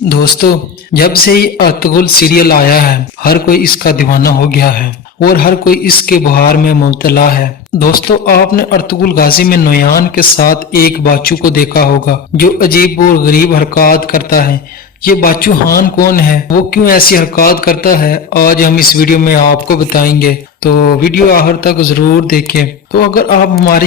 दोस्तों, जब से ही अर्तुगरुल सीरियल आया है, हर कोई इसका दीवाना हो गया है और हर कोई इसके बहार में मुब्तला है। दोस्तों, आपने अर्तुगरुल गाजी में नोयान के साथ एक बाचू को देखा होगा जो अजीब और गरीब हरकत करता है। ये बाचू हान कौन है, वो क्यों ऐसी हरकत करता है, आज हम इस वीडियो में आपको बताएंगे, तो वीडियो आखिर तक जरूर देखें। तो अगर आप हमारे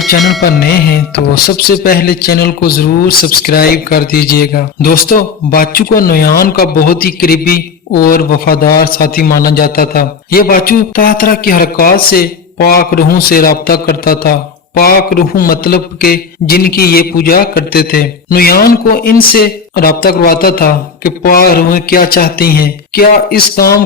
चैनल पर नए हैं तो सबसे पहले चैनल को जरूर सब्सक्राइब कर दीजिएगा। दोस्तों, बाचू को नोयान का बहुत ही करीबी और वफादार साथी माना जाता था। ये बाचू तरह तरह की हरकत से पाक रूहों से राब्ता करता था। पाक रूह मतलब के जिनकी ये पूजा करते थे। नोयान को इनसे राब्ता करवाता था कि पाक रूहें क्या चाहती हैं, क्या इस काम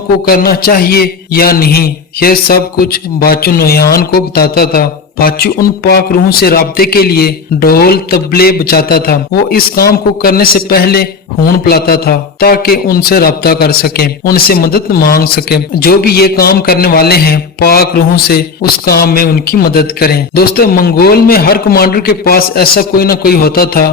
को करना चाहिए या नहीं। यह सब कुछ बाचू नोयान को बताता था। बाचू उन पाक रूहों से राब्ते के लिए ढोल तबले बजाता था। वो इस काम को करने से पहले खून पिलाता था ताकि उनसे राब्ता कर सके, उनसे मदद मांग सके। जो भी ये काम करने वाले हैं पाक रूहों से, उस काम में उनकी मदद करें। दोस्तों, मंगोल में हर कमांडर के पास ऐसा कोई ना कोई होता था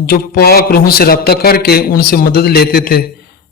जो पाक रूहों से राब्ता करके उनसे मदद लेते थे।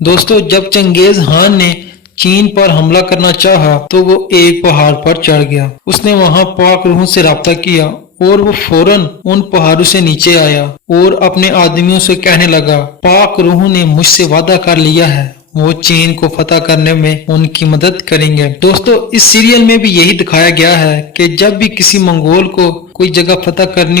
दोस्तों, जब चंगेज खान ने चीन पर हमला करना चाहा तो वो एक पहाड़ पर चढ़ गया। उसने वहां पाक रूहों से राब्ता किया और वो फौरन उन पहाड़ों से नीचे आया और अपने आदमियों से कहने लगा, पाक रूहों ने मुझसे वादा कर लिया है, वो चीन को फतह करने में उनकी मदद करेंगे। दोस्तों, इस सीरियल में भी यही दिखाया गया है कि जब भी किसी मंगोल को कोई जगह फतह करनी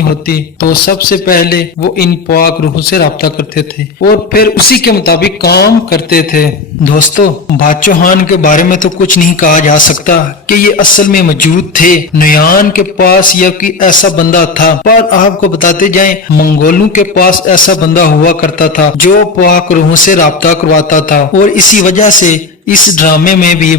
होती तो सबसे पहले वो इन पाक रूहों से राब्ता करते थे और फिर उसी के मुताबिक काम करते थे। दोस्तों, बाचू खान के बारे में तो कुछ नहीं कहा जा सकता कि ये असल में मौजूद थे। नोयान के पास या कोई ऐसा बंदा था, पर आपको बताते जाएं, मंगोलों के पास ऐसा बंदा हुआ करता था जो पाक रूहों से राब्ता करवाता था। और इसी वजह से इस ड्रामे में भी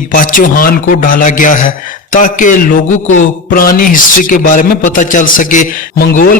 बाचू खान को डाला गया है ताकि लोगों को पुरानी हिस्ट्री के बारे में पता चल सके। मंगोल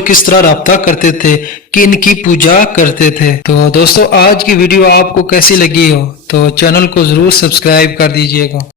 किस तरह राब्ता करते थे, किन की पूजा करते थे। तो दोस्तों, आज की वीडियो आपको कैसी लगी हो तो चैनल को जरूर सब्सक्राइब कर दीजिएगा।